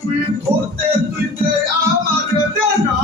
তুই ধরতে তুই দে আমার দে না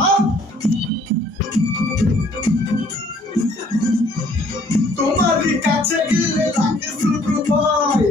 তোমারই কাছে গেলে লাগে শুধু ভয়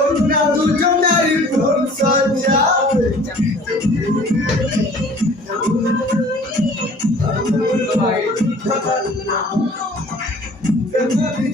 অন্য দুজনেরই ভুল সজ্জায়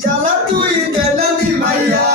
চালা তুই দেলানি ভাইয়া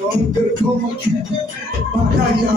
রঙের ক্ষমা খেতে পাঠাইয়া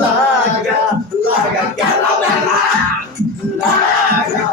লাগা লাগা ক্যারামেলা লাগা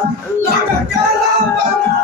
লাগা ক্যারামেলা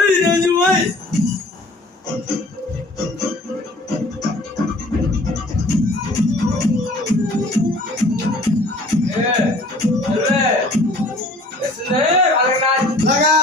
এই রাজু ভাই লাগা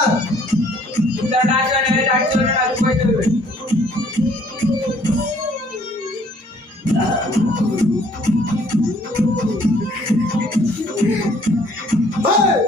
Hey!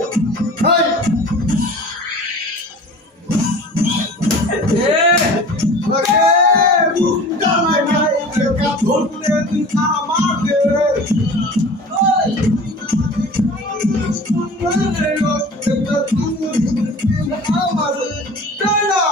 Hey! Lagi bukan lagi dekat hutan amade. Hey! Dekat hutan amade. Dana!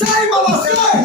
Say baba say!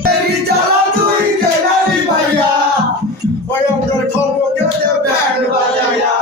Dari jalan tuh ide dari Maya, bayangkan kamu gede band bajaya.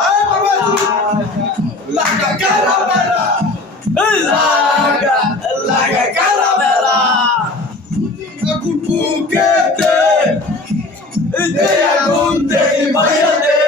Laga caramela, laga caramela. Aku bukete, ide aku dari Maya de.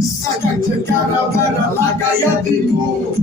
Sakit caramela laga yadimu,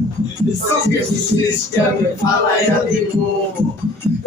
sakit sistem fala yadimu.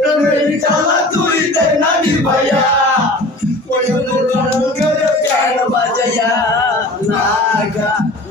Dari jalan tuh ide nadi Maya.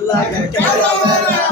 Laga caramela,